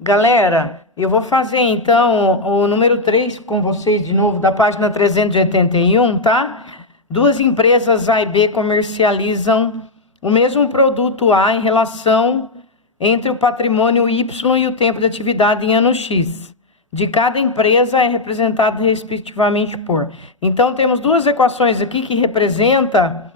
Galera, eu vou fazer então o número 3 com vocês de novo, da página 381, tá? Duas empresas A e B comercializam o mesmo produto A em relação entre o patrimônio Y e o tempo de atividade em ano X. De cada empresa é representado respectivamente por. Então, temos duas equações aqui que representam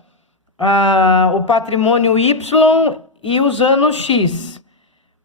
o patrimônio Y e os anos X,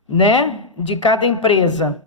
né, de cada empresa.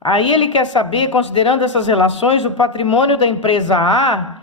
Aí ele quer saber, considerando essas relações, o patrimônio da empresa A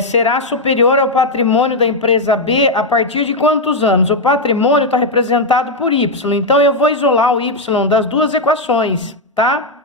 será superior ao patrimônio da empresa B a partir de quantos anos? O patrimônio está representado por Y, então eu vou isolar o Y das duas equações, tá?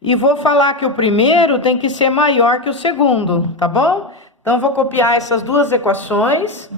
E vou falar que o primeiro tem que ser maior que o segundo, tá bom? Então, vou copiar essas duas equações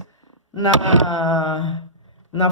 na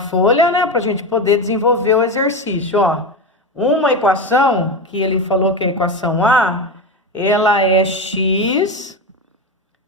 folha, né? Para a gente poder desenvolver o exercício, ó. Uma equação, que ele falou que é a equação A, ela é x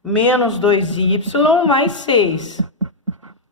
menos 2y mais 6.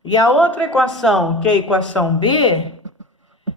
E a outra equação, que é a equação B,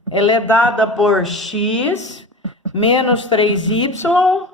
ela é dada por x menos 3y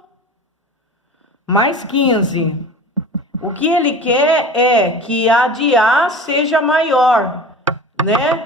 mais 15. O que ele quer é que a de A seja maior, né?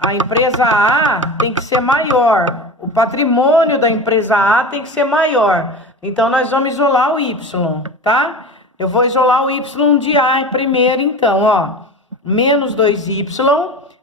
A empresa A tem que ser maior. O patrimônio da empresa A tem que ser maior. Então, nós vamos isolar o Y, tá? Eu vou isolar o Y de A primeiro, então, ó. Menos 2y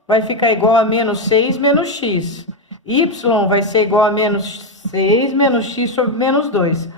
vai ficar igual a menos 6 menos x. Y vai ser igual a menos 6 menos x sobre menos 2.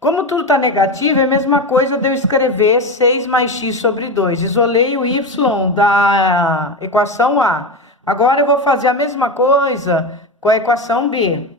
Como tudo está negativo, é a mesma coisa de eu escrever 6 mais x sobre 2. Isolei o y da equação A. Agora eu vou fazer a mesma coisa com a equação B.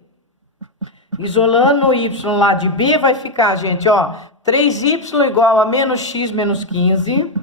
Isolando o y lá de B, vai ficar, gente, ó, 3y igual a menos x menos 15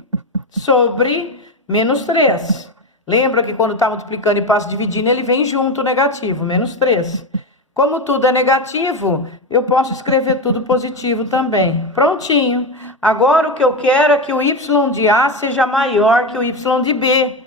sobre menos 3. Lembra que quando está multiplicando e passa dividindo, ele vem junto o negativo, menos 3. Como tudo é negativo, eu posso escrever tudo positivo também. Prontinho. Agora, o que eu quero é que o y de A seja maior que o y de B,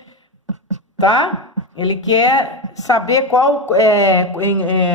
tá? Ele quer saber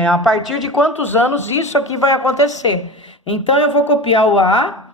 a partir de quantos anos isso aqui vai acontecer. Então, eu vou copiar o A,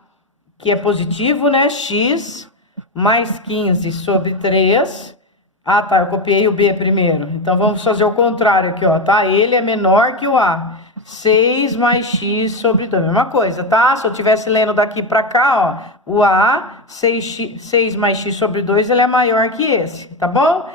que é positivo, né? X mais 15 sobre 3. Ah, tá, eu copiei o B primeiro. Então, vamos fazer o contrário aqui, ó, tá? Ele é menor que o A. 6 mais x sobre 2. Mesma coisa, tá? Se eu estivesse lendo daqui pra cá, ó, o A, 6 mais x sobre 2, ele é maior que esse, tá bom?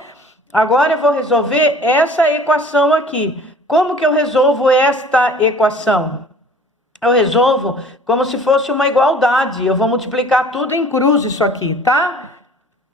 Agora, eu vou resolver essa equação aqui. Como que eu resolvo esta equação? Eu resolvo como se fosse uma igualdade. Eu vou multiplicar tudo em cruz isso aqui, tá?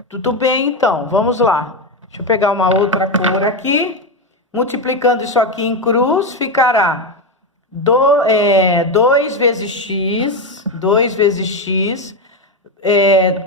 Tudo bem, então. Vamos lá. Deixa eu pegar uma outra cor aqui. Multiplicando isso aqui em cruz, ficará 2 vezes x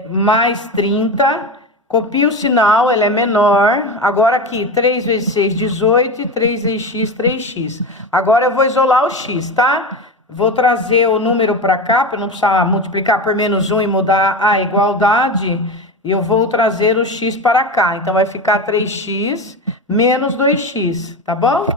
mais 30. Copio o sinal, ele é menor. Agora aqui, 3 vezes 6, 18. E 3 vezes x, 3x. Agora eu vou isolar o x, tá? Vou trazer o número para cá, para não precisar multiplicar por menos 1 e mudar a igualdade. E eu vou trazer o x para cá. Então, vai ficar 3x menos 2x, tá bom?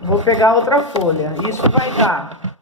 Vou pegar outra folha. Isso vai dar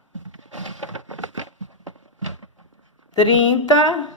30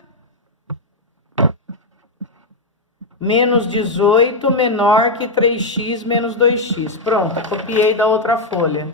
menos 18 menor que 3x menos 2x. Pronto, copiei da outra folha.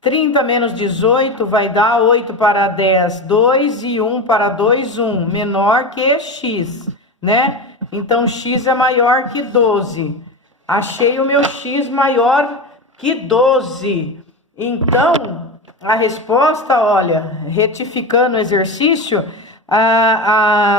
30 menos 18 vai dar 8 para 10, 2 e 1 para 2, 1, menor que x, né? Então, x é maior que 12. Achei o meu x maior que 12. Então, a resposta, olha, retificando o exercício,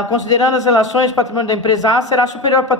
considerando as relações, o patrimônio da empresa A será superior ao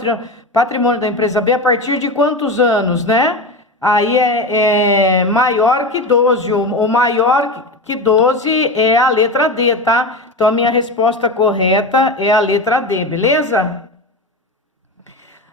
patrimônio da empresa B a partir de quantos anos, né? Aí é maior que 12, o maior que 12 é a letra D, tá? Então, a minha resposta correta é a letra D, beleza?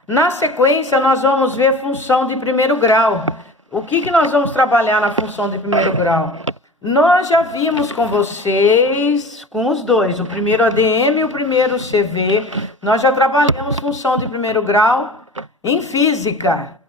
Na sequência, nós vamos ver função de primeiro grau. O que nós vamos trabalhar na função de primeiro grau? Nós já vimos com vocês, com os dois, o primeiro ADM e o primeiro CV. Nós já trabalhamos função de primeiro grau em física.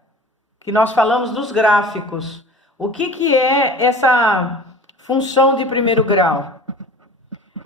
que nós falamos dos gráficos. O que é essa função de primeiro grau?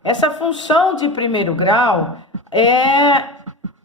Essa função de primeiro grau é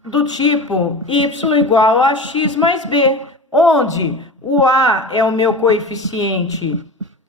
do tipo y igual a x mais b, onde o a é o meu coeficiente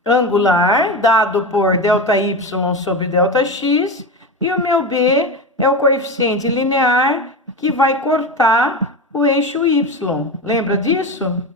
angular, dado por ΔY sobre ΔX, e o meu b é o coeficiente linear que vai cortar o eixo y. Lembra disso?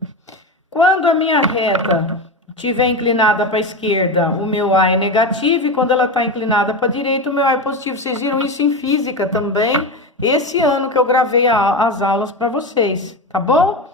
Quando a minha reta estiver inclinada para a esquerda, o meu a é negativo, e quando ela está inclinada para a direita, o meu a é positivo. Vocês viram isso em física também, esse ano que eu gravei as aulas para vocês, tá bom?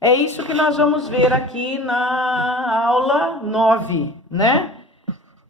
É isso que nós vamos ver aqui na aula 9, né?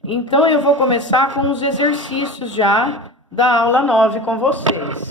Então, eu vou começar com os exercícios já da aula 9 com vocês.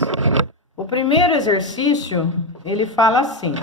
O primeiro exercício, ele fala assim.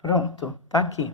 Pronto, tá aqui.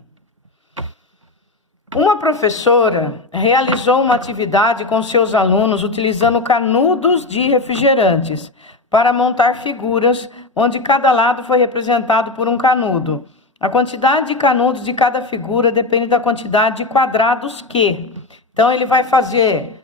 Uma professora realizou uma atividade com seus alunos utilizando canudos de refrigerantes para montar figuras onde cada lado foi representado por um canudo. A quantidade de canudos de cada figura depende da quantidade de quadrados que. Então, ele vai fazer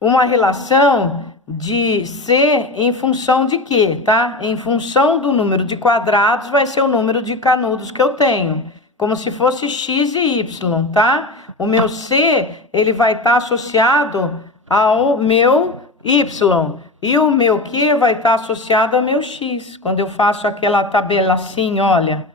uma relação de C em função de quê, tá? Em função do número de quadrados vai ser o número de canudos que eu tenho. Como se fosse x e y, tá? O meu C, ele vai estar associado ao meu y. E o meu Q vai estar associado ao meu x. Quando eu faço aquela tabela assim, olha,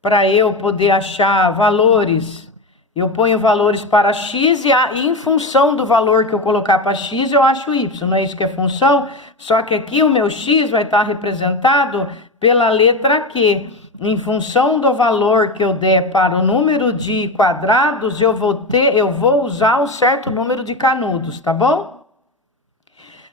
para eu poder achar valores, eu ponho valores para x e em função do valor que eu colocar para x, eu acho y. Não é isso que é função? Só que aqui o meu x vai estar representado pela letra Q. Em função do valor que eu der para o número de quadrados, eu vou usar um certo número de canudos, tá bom?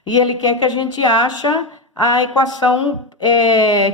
E ele quer que a gente ache a equação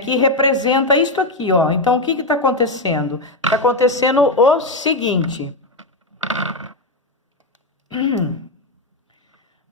que representa isto aqui, ó. Então, o que está acontecendo? Está acontecendo o seguinte.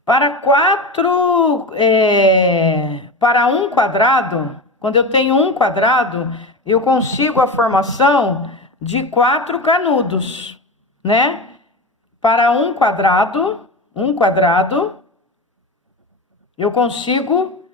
Para um quadrado, quando eu tenho um quadrado, eu consigo a formação de 4 canudos, né? Para um quadrado, eu consigo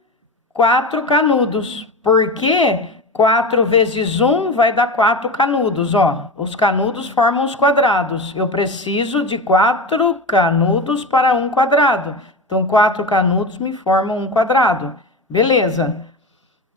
4 canudos, porque 4 vezes 1 vai dar 4 canudos, ó. Os canudos formam os quadrados. Eu preciso de 4 canudos para um quadrado. Então, 4 canudos me formam um quadrado. Beleza.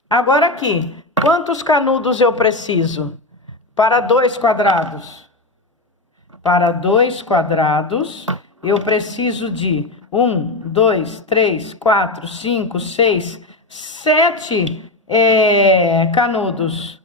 Agora aqui, quantos canudos eu preciso? Para 2 quadrados. Para 2 quadrados, eu preciso de 1, 2, 3, 4, 5, 6, 7 canudos.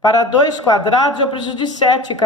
Para 2 quadrados, eu preciso de 7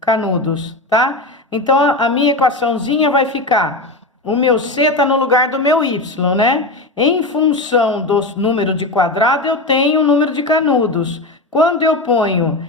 canudos, tá? Então, a minha equaçãozinha vai ficar... O meu C está no lugar do meu Y, né? Em função do número de quadrado, eu tenho o número de canudos. Quando eu ponho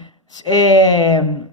1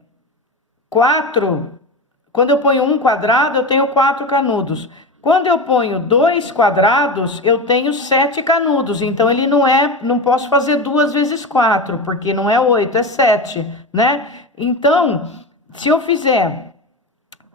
quadrado, eu tenho 4 canudos. Quando eu ponho 2 quadrados, eu tenho 7 canudos. Então, ele não posso fazer 2 vezes 4, porque não é 8, é 7, né? Então, se eu fizer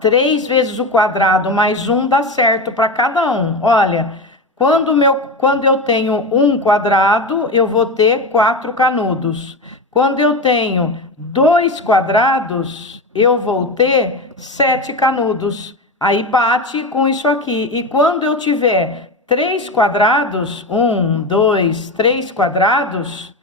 3 vezes o quadrado mais 1 dá certo para cada um. Olha, quando eu tenho 1 quadrado, eu vou ter 4 canudos. Quando eu tenho 2 quadrados, eu vou ter 7 canudos. Aí bate com isso aqui. E quando eu tiver 3 quadrados, 1, 2, 3 quadrados,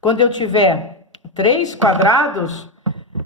quando eu tiver 3 quadrados...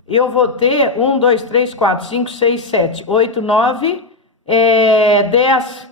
eu vou ter 1, 2, 3, 4, 5, 6, 7, 8, 9, 10.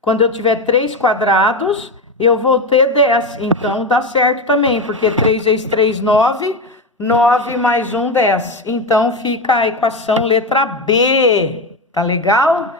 Quando eu tiver 3 quadrados, eu vou ter 10. Então, dá certo também, porque 3 vezes 3, 9. 9 mais 1, 10. Então, fica a equação letra B. Tá legal?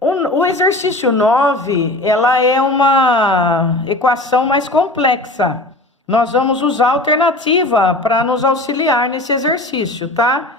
O exercício 9, ela é uma equação mais complexa. Nós vamos usar a alternativa para nos auxiliar nesse exercício, tá?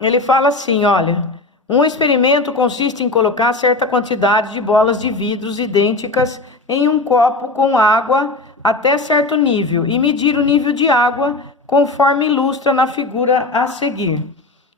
Ele fala assim, olha, Um experimento consiste em colocar certa quantidade de bolas de vidros idênticas em um copo com água até certo nível e medir o nível de água conforme ilustra na figura a seguir.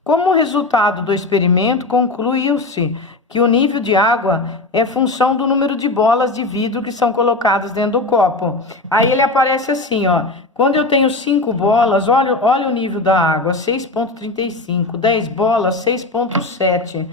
Como resultado do experimento, concluiu-se que o nível de água é função do número de bolas de vidro que são colocadas dentro do copo. Aí ele aparece assim, ó. Quando eu tenho 5 bolas, olha o nível da água, 6,35. 10 bolas, 6,7.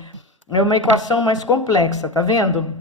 É uma equação mais complexa, tá vendo?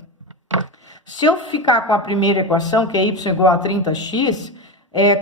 Se eu ficar com a primeira equação, que é y igual a 30x,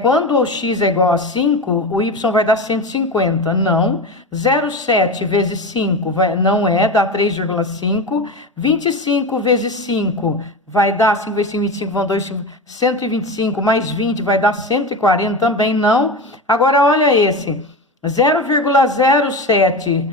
quando o x é igual a 5, o y vai dar 150. Não. 0,7 vezes 5 não dá 3,5. 25 vezes 5 vai dar, 5 vezes 5, 25, vão 2, 125 mais 20 vai dar 140, também não. Agora, olha esse. 0,07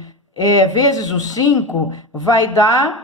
vezes o 5 vai dar...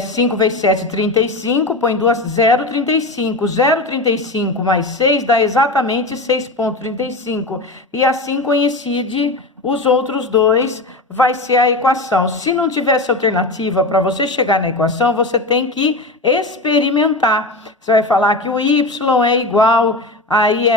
5 vezes 7, 35, põe 0,35. 0,35 mais 6 dá exatamente 6,35. E assim coincide os outros dois, vai ser a equação. Se não tivesse alternativa para você chegar na equação, você tem que experimentar. Você vai falar que o y é igual, aí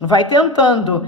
vai tentando.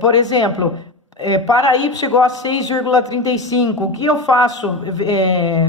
Por exemplo... para y igual a 6,35, o que eu faço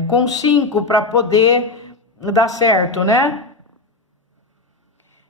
com 5 para poder dar certo, né?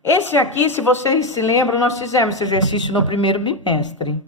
Esse aqui, se vocês se lembram, nós fizemos esse exercício no primeiro bimestre.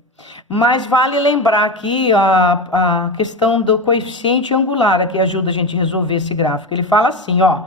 Mas vale lembrar aqui a questão do coeficiente angular, que ajuda a gente a resolver esse gráfico. Ele fala assim, ó.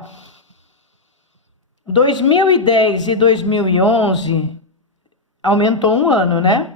2010 e 2011 aumentou um ano, né?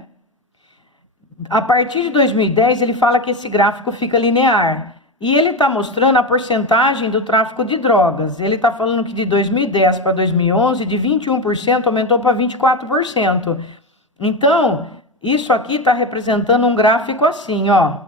A partir de 2010, ele fala que esse gráfico fica linear. E ele está mostrando a porcentagem do tráfico de drogas. Ele está falando que de 2010 para 2011, de 21% aumentou para 24%. Então, isso aqui está representando um gráfico assim, ó.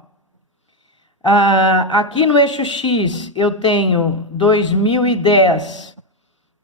Aqui no eixo X, eu tenho 2010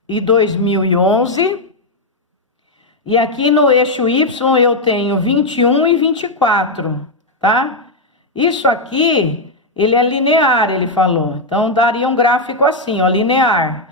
e 2011. E aqui no eixo Y eu tenho 21 e 24, tá? Isso aqui, ele é linear, ele falou. Então, daria um gráfico assim, ó, linear.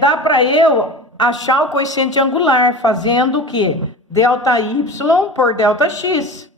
Dá para eu achar o coeficiente angular, fazendo o quê? Delta Y por delta X.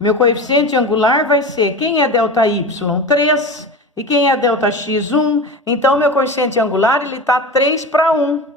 Meu coeficiente angular vai ser, quem é delta Y? 3. E quem é delta X? 1. Então, meu coeficiente angular, ele tá 3 para 1.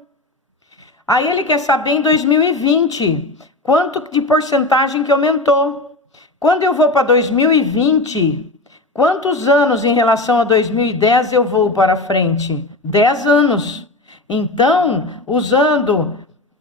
Aí ele quer saber em 2020, quanto de porcentagem que aumentou. Quando eu vou para 2020, quantos anos em relação a 2010 eu vou para frente? 10 anos. Então, usando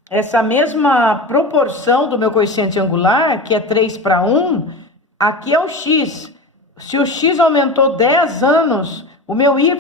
essa mesma proporção do meu coeficiente angular, que é 3 para 1, aqui é o x. Se o x aumentou 10 anos, o meu y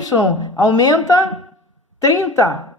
aumenta 30.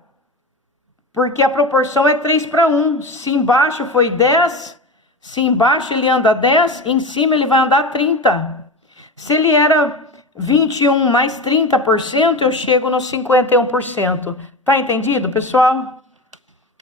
Porque a proporção é 3 para 1. Se embaixo foi 10, se embaixo ele anda 10, em cima ele vai andar 30. Se ele era 21 mais 30%, eu chego no 51%. Tá entendido, pessoal?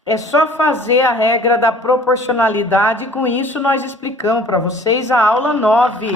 É só fazer a regra da proporcionalidade. Com isso, nós explicamos para vocês a aula 9,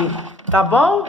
tá bom?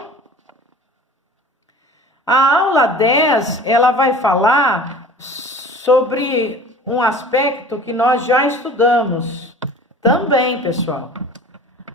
A aula 10, ela vai falar sobre um aspecto que nós já estudamos também, pessoal.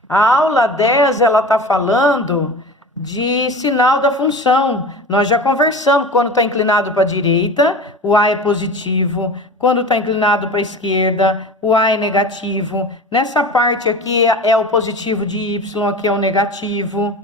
A aula 10, ela está falando de sinal da função. Nós já conversamos, quando está inclinado para a direita, o A é positivo. Quando está inclinado para a esquerda, o A é negativo. Nessa parte aqui é o positivo de Y, aqui é o negativo,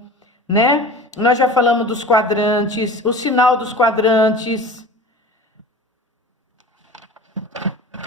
né? Nós já falamos dos quadrantes, o sinal dos quadrantes.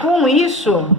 Com isso,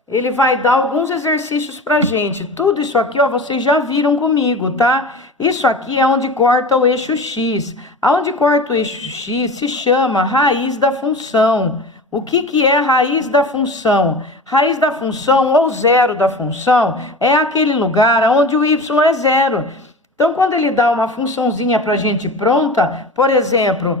ele vai dar alguns exercícios pra gente. Tudo isso aqui, ó, vocês já viram comigo, tá? Isso aqui é onde corta o eixo X. Aonde corta o eixo X se chama raiz da função. O que é raiz da função? Raiz da função ou zero da função é aquele lugar onde o y é zero. Então, quando ele dá uma funçãozinha pra gente pronta, por exemplo,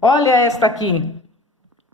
olha esta aqui.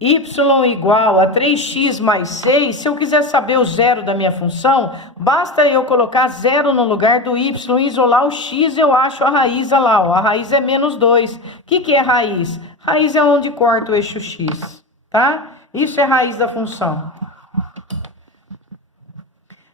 y igual a 3x mais 6, se eu quiser saber o zero da minha função, basta eu colocar zero no lugar do y, isolar o x, eu acho a raiz, olha lá, ó, a raiz é menos 2. O que é raiz? Raiz é onde corta o eixo x, tá? Isso é raiz da função.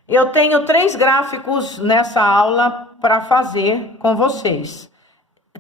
Eu tenho 3 gráficos nessa aula para fazer com vocês.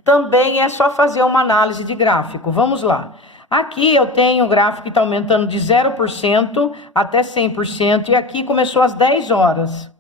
Também é só fazer uma análise de gráfico. Vamos lá. Aqui eu tenho um gráfico que está aumentando de 0% até 100%. E aqui começou às 10 horas.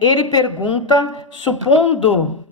Ele pergunta, supondo...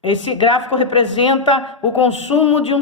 Esse gráfico representa o consumo de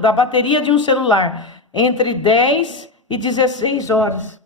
da bateria de um celular entre 10 e 16 horas.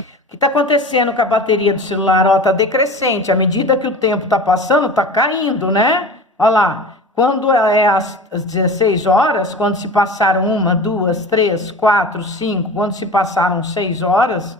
O que está acontecendo com a bateria do celular? Ó, tá decrescente. À medida que o tempo está passando, tá caindo, né? Olha lá. Quando é às 16 horas, quando se passaram 1, 2, 3, 4, 5, quando se passaram 6 horas,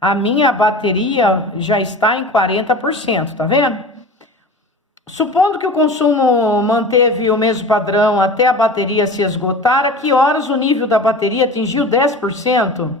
a minha bateria já está em 40%, tá vendo? Supondo que o consumo manteve o mesmo padrão até a bateria se esgotar, a que horas o nível da bateria atingiu 10%?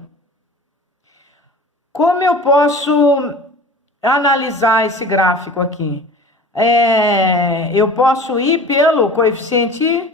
Como eu posso analisar esse gráfico aqui? Eu posso ir pelo coeficiente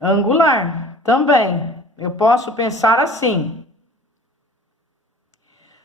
angular também. Eu posso pensar assim.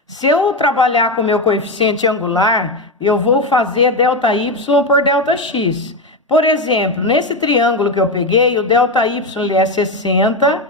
Se eu trabalhar com o meu coeficiente angular, eu vou fazer ΔY por ΔX. Por exemplo, nesse triângulo que eu peguei, o ΔY ele é 60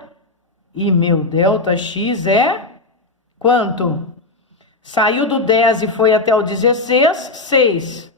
e meu ΔX é quanto? Saiu do 10 e foi até o 16, 6.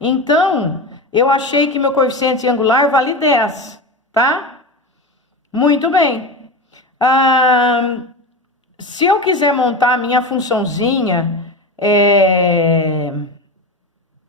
Então, eu achei que meu coeficiente angular vale 10, tá? Muito bem. Se eu quiser montar a minha funçãozinha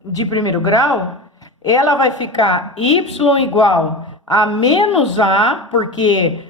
de primeiro grau, ela vai ficar y igual a menos a, porque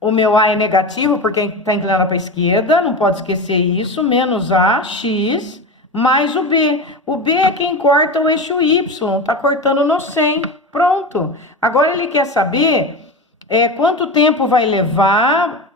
o meu a é negativo, porque está inclinado para a esquerda, não pode esquecer isso, menos a, x, mais o b. O b é quem corta o eixo y, está cortando no 100. Pronto. Agora ele quer saber quanto tempo vai levar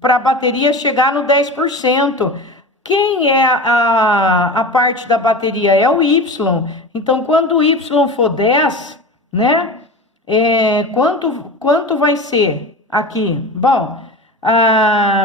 para a bateria chegar no 10%. Quem é a parte da bateria? É o y. Então, quando o y for 10, né? Quanto vai ser aqui? Bom,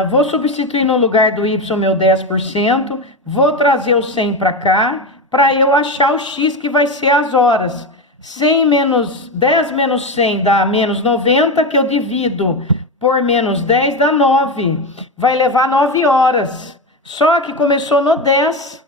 vou substituir no lugar do y meu 10%. Vou trazer o 100 para cá, para eu achar o x que vai ser as horas. 10 menos 100 dá menos 90, que eu divido por menos 10 dá 9. Vai levar 9 horas. Só que começou no 10.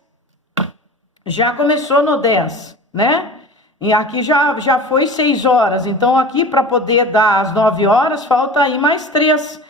Já começou no 10, né? E aqui já foi 6 horas. Então, aqui para poder dar as 9 horas, falta aí mais 3.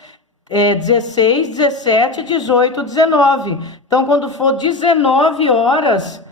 16, 17, 18, 19. Então, quando for 19 horas,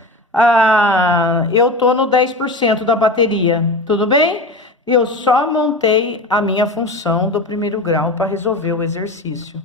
eu tô no 10% da bateria. Tudo bem? Eu só montei a minha função do primeiro grau para resolver o exercício.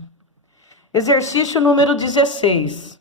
Exercício número 16.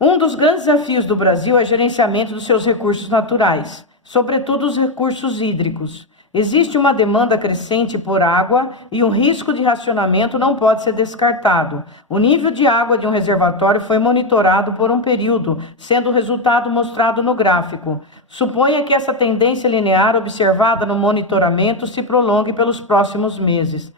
Um dos grandes desafios do Brasil é o gerenciamento dos seus recursos naturais, sobretudo os recursos hídricos. Existe uma demanda crescente por água e um risco de racionamento não pode ser descartado. O nível de água de um reservatório foi monitorado por um período, sendo o resultado mostrado no gráfico. Suponha que essa tendência linear observada no monitoramento se prolongue pelos próximos meses.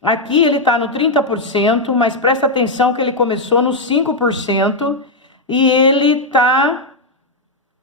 Aqui ele está no 30%, mas presta atenção que ele começou no 5% e ele está...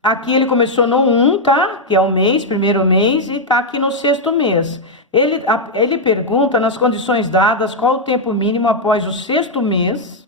Aqui ele começou no 1, tá? Que é o mês, primeiro mês, e tá aqui no 6º mês. Ele pergunta, nas condições dadas, qual o tempo mínimo após o 6º mês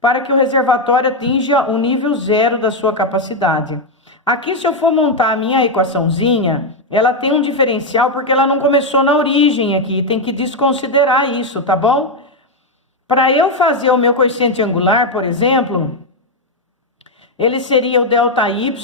para que o reservatório atinja o nível 0 da sua capacidade. Aqui, se eu for montar a minha equaçãozinha, ela tem um diferencial porque ela não começou na origem aqui. Tem que desconsiderar isso, tá bom? Para eu fazer o meu coeficiente angular, por exemplo... Ele seria o ΔY,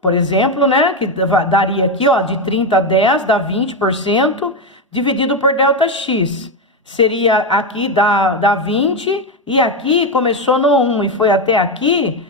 por exemplo, né? Que daria aqui, ó, de 30 a 10, dá 20%, dividido por ΔX. Seria aqui, dá 20, e aqui começou no 1 e foi até aqui,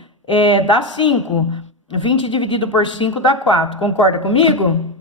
dá 5. 20 dividido por 5 dá 4. Concorda comigo?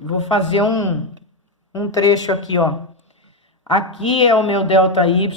Vou fazer um um trecho aqui, ó. Aqui é o meu ΔY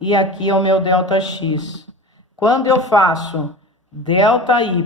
e aqui é o meu ΔX. Quando eu faço ΔY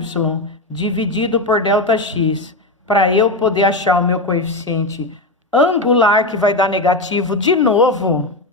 dividido por ΔX, para eu poder achar o meu coeficiente angular, que vai dar negativo de novo,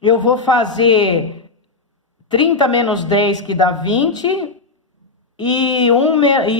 eu vou fazer 30 menos 10, que dá 20, e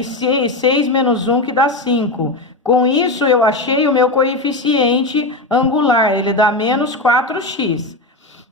6 menos 1, que dá 5. Com isso, eu achei o meu coeficiente angular, ele dá menos 4x.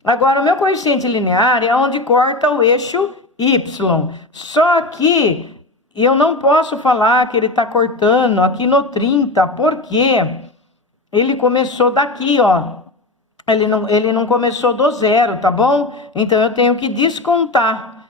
Agora, o meu coeficiente linear é onde corta o eixo y. Só que eu não posso falar que ele está cortando aqui no 30, porque ele começou daqui, ó. Ele não começou do zero, tá bom? Então, eu tenho que descontar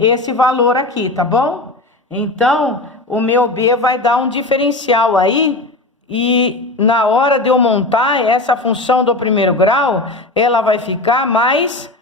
esse valor aqui, tá bom? Então, o meu B vai dar um diferencial aí. E na hora de eu montar essa função do primeiro grau, ela vai ficar mais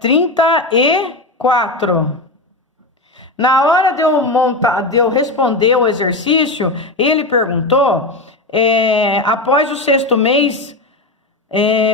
34. Na hora de eu montar, de eu responder o exercício, ele perguntou, após o 6º mês,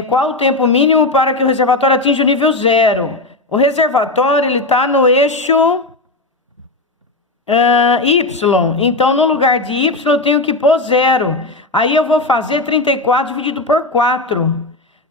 qual o tempo mínimo para que o reservatório atinja o nível 0? O reservatório, ele está no eixo Y. Então, no lugar de Y, eu tenho que pôr 0. Aí, eu vou fazer 34 dividido por 4.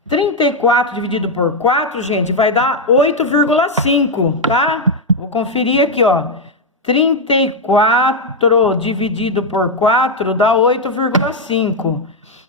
34 dividido por 4, gente, vai dar 8,5, tá? Vou conferir aqui, ó. 34 dividido por 4 dá 8,5.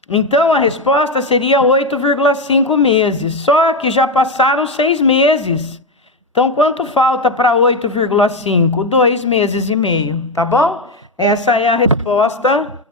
Então, a resposta seria 8,5 meses. Só que já passaram 6 meses. Então, quanto falta para 8,5? 2 meses e meio, tá bom? Essa é a resposta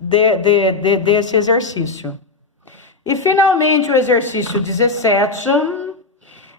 desse exercício. E, finalmente, o exercício 17,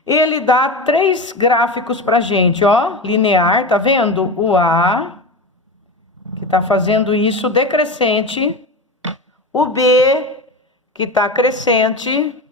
ele dá 3 gráficos pra gente, ó, linear, tá vendo? O A, que tá fazendo isso decrescente, o B, que tá crescente,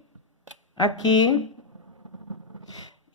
aqui,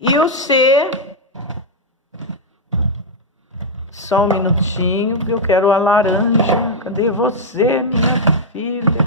e o C, só um minutinho, que eu quero a laranja. Cadê você, minha filha?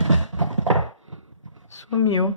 Sumiu.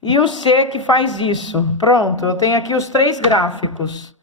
E o C que faz isso. Pronto, eu tenho aqui os 3 gráficos.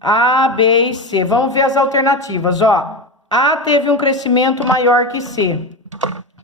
A, B e C. Vamos ver as alternativas, ó. A teve um crescimento maior que C.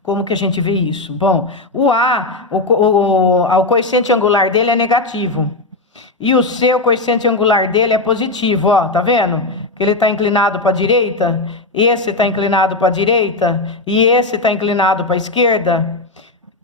Como que a gente vê isso? Bom, o A, o coeficiente angular dele é negativo. E o C, o coeficiente angular dele é positivo, ó, tá vendo? Que ele está inclinado para a direita, esse está inclinado para a direita, e esse está inclinado para a esquerda.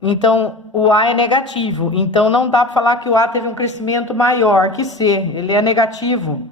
Então, o A é negativo. Então, não dá para falar que o A teve um crescimento maior que C, ele é negativo.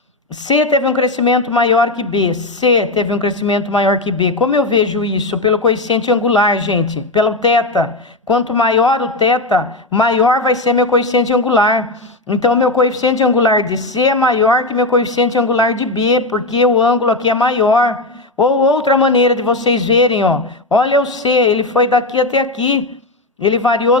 C teve um crescimento maior que B. C teve um crescimento maior que B. Como eu vejo isso? Pelo coeficiente angular, gente. Pelo θ. Quanto maior o θ, maior vai ser meu coeficiente angular. Então, meu coeficiente angular de C é maior que meu coeficiente angular de B, porque o ângulo aqui é maior. Ou outra maneira de vocês verem, ó. Olha o C, ele foi daqui até aqui. Ele variou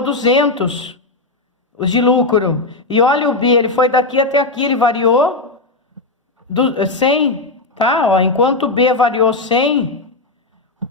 200 de lucro. E olha o B, ele foi daqui até aqui, ele variou 100, tá? Ó, enquanto o B variou 100,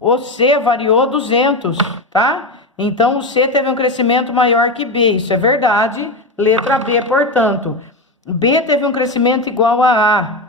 o C variou 200, tá? Então, o C teve um crescimento maior que B, isso é verdade. Letra B, portanto. B teve um crescimento igual a A.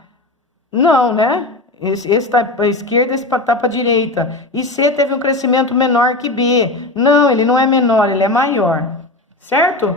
Não, né? Esse está para a esquerda, esse está para a direita. E C teve um crescimento menor que B. Não, ele não é menor, ele é maior. Certo?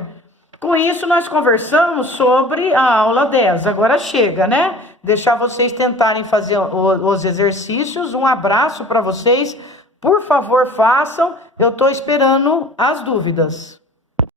Com isso, nós conversamos sobre a aula 10. Agora chega, né? Deixar vocês tentarem fazer os exercícios. Um abraço para vocês. Por favor, façam. Eu estou esperando as dúvidas.